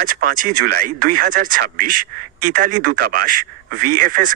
আজ 5ই জুলাই 2026 ইতালি দূতাবাস, VFS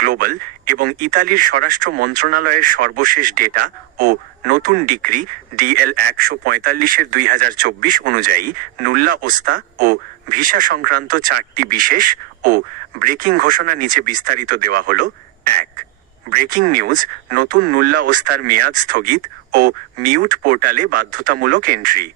global এবং ইতালির স্বরাষ্ট্র মন্ত্রণালয়ের সর্বশেষ ডেটা ও নতুন ডিক্রি DL 145/2024 অনুযায়ী নুল্লা ওস্তা ও ভিসা সংক্রান্ত 4টি বিশেষ ও ব্রেকিং ঘোষণা নিচে বিস্তারিত দেওয়া হলো। 1. ব্রেকিং নিউজ, নতুন নুল্লা ওস্তার মেয়াদ স্থগিত ও মিউট পোর্টালে বাধ্যতামূলক এন্ট্রি।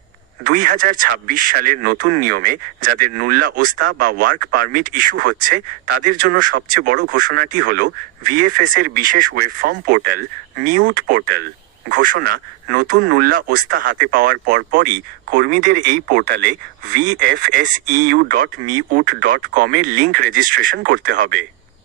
2026 সালের নতুন নিয়মে যাদের নুল্লা ওস্তা বা ওয়ার্ক পারমিট ইস্যু হচ্ছে তাদের জন্য সবচেয়ে বড় ঘোষণাটি হল ভিএফএস এর বিশেষ web form portal, mute portal. ঘোষণা, নতুন নুল্লা ওস্তা হাতে পাওয়ার পরপরই কর্মীদের এই পোর্টালে vfseu.miut.com এর লিংক রেজিস্ট্রেশন করতে হবে।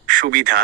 সুবিধা,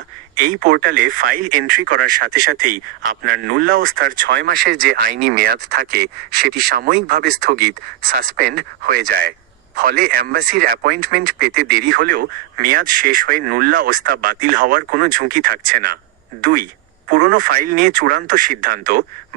এই পোর্টালে ফাইল এন্ট্রি করার সাথে সাথেই আপনার নুল্লা ওস্তার 6 মাসের যে আইনি মেয়াদ থাকে সেটি সাময়িকভাবে স্থগিত, সাসপেন্ড হয়ে যায়। ফলে অ্যাম্বাসির অ্যাপয়েন্টমেন্ট পেতে দেরি হলেও মেয়াদ শেষ হয়ে নুল্লা ওস্তা বাতিল হওয়ার কোনো ঝুঁকি থাকছে না। 2. পুরনো ফাইল নিয়ে চূড়ান্ত সিদ্ধান্ত,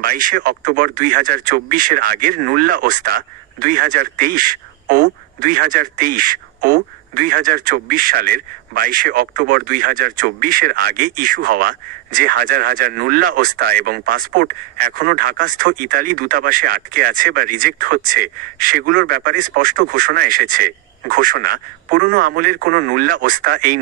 22 অক্টোবর 2024 আগের নুল্লা ওস্তা 2023 ও 2024 সালের 22 অক্টোবর 2024 আগে ইস্যু হওয়া যে হাজার হাজার নুল্লা ওস্তা এবং পাসপোর্ট এখনও ঢাকাস্থ ইতালি দূতাবাসে আটকে আছে বা রিজেক্ট হচ্ছে, সেগুলোর ব্যাপারে স্পষ্ট ঘোষণা এসেছে। ঘোষণা, পুরনো আমলের কোনো নুল্লা ওস্তা এই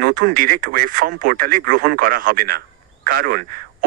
নতুন ডিরেক্ট ওয়েব ফর্ম পোর্টালে গ্রহণ করা হবে না। কারণ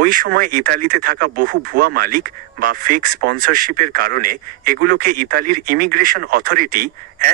ওই সময় ইতালিতে থাকা বহু ভুয়া মালিক বা ফেক স্পন্সরশিপের কারণে এগুলোকে ইতালির ইমিগ্রেশন অথরিটি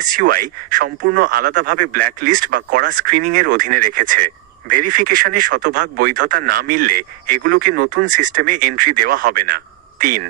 SUI সম্পূর্ণ আলাদাভাবে ব্ল্যাকলিস্ট বা কড়া স্ক্রিনিংয়ের অধীনে রেখেছে। ভেরিফিকেশনে শতভাগ বৈধতা না মিললে এগুলোকে নতুন সিস্টেমে এন্ট্রি দেওয়া হবে না। 3.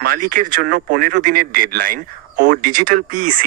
মালিকের জন্য 15 দিনের ডেডলাইন ও ডিজিটাল PEC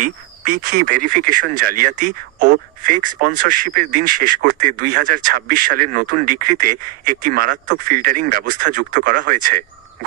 ভেরিফিকেশন জালিয়াতি ও ফেক স্পন্সরশিপের দিন শেষ করতে 2026 সালের নতুন ডিক্রিতে একটি মারাত্মক ফিল্টারিং ব্যবস্থা যুক্ত করা হয়েছে।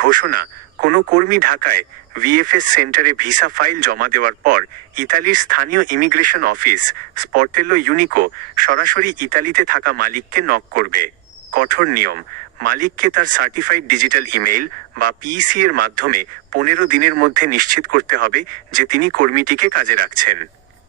ঘোষণা, কোনো কর্মী ঢাকায় ভিএফএস সেন্টারে ভিসা ফাইল জমা দেওয়ার পর ইতালির স্থানীয় ইমিগ্রেশন অফিস স্পর্টেলো ইউনিকো সরাসরি ইতালিতে থাকা মালিককে নক করবে। কঠোর নিয়ম, মালিককে তার সার্টিফাইড ডিজিটাল ইমেইল বা PEC এর মাধ্যমে 15 দিনের মধ্যে নিশ্চিত করতে হবে যে তিনি কর্মীটিকে কাজে রাখছেন।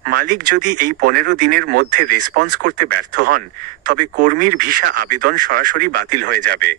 মালিক যদি এই 15 দিনের মধ্যে রেসপন্স করতে ব্যর্থ হন তবে কর্মীর ভিসা আবেদন সরাসরি বাতিল হয়ে যাবে।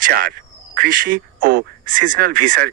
4. কৃষি ও সিজনাল ভিসার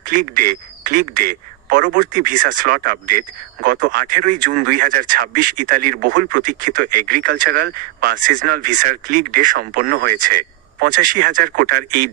ক্লিক ডে পরবর্তী ভিসা স্লট আপডেট, গত 18 জুন 2026 ইতালির বহুল প্রতীক্ষিত এগ্রিকালচারাল বা সিজনাল ভিসার ক্লিক ডে সম্পন্ন হয়েছে। 85,000 কোটার এই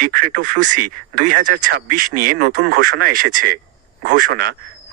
ডিক্রেটো ফ্লুসি 2026 নিয়ে নতুন ঘোষণা এসেছে। ঘোষণা,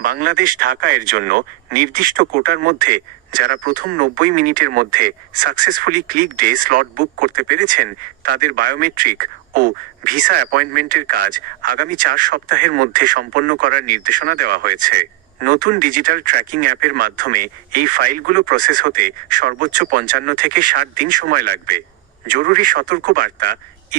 বাংলাদেশ ঢাকা এর জন্য নির্দিষ্ট কোটার মধ্যে যারা প্রথম 90 মিনিটের মধ্যে সাকসেসফুলি ক্লিক ডে স্লট বুক করতে পেরেছেন তাদের বায়োমেট্রিক ও ভিসা অ্যাপয়েন্টমেন্টের কাজ আগামী 4 সপ্তাহের মধ্যে সম্পন্ন করার নির্দেশনা দেওয়া হয়েছে। নতুন ডিজিটাল ট্র্যাকিং অ্যাপের মাধ্যমে এই ফাইলগুলো প্রসেস হতে সর্বোচ্চ 55 থেকে 60 দিন সময় লাগবে। জরুরি সতর্কবার্তা,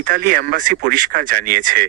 ইতালি অ্যাম্বাসি পরিষ্কার জানিয়েছে,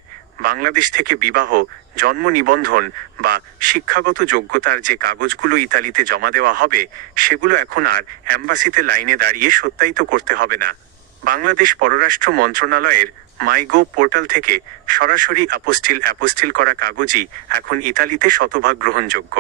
বাংলাদেশ থেকে বিবাহ, জন্ম নিবন্ধন বা শিক্ষাগত যোগ্যতার যে কাগজগুলো ইতালিতে জমা দেওয়া হবে সেগুলো এখন আর অ্যাম্বাসিতে লাইনে দাঁড়িয়ে সত্যায়িত করতে হবে না। বাংলাদেশ পররাষ্ট্র মন্ত্রণালয়ের মাইগোভ পোর্টাল থেকে সরাসরি অ্যাপোস্টিল করা কাগজই এখন ইতালিতে শতভাগ গ্রহণযোগ্য।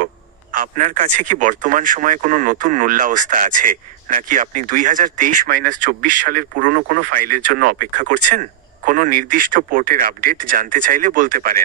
আপনার কাছে কি বর্তমান সময়ে কোনো নতুন নুল্লা ওস্তা আছে, নাকি আপনি 2023-24 সালের পুরনো কোনো ফাইলের জন্য অপেক্ষা করছেন? কোনো নির্দিষ্ট পোর্টের আপডেট জানতে চাইলে বলতে পারেন।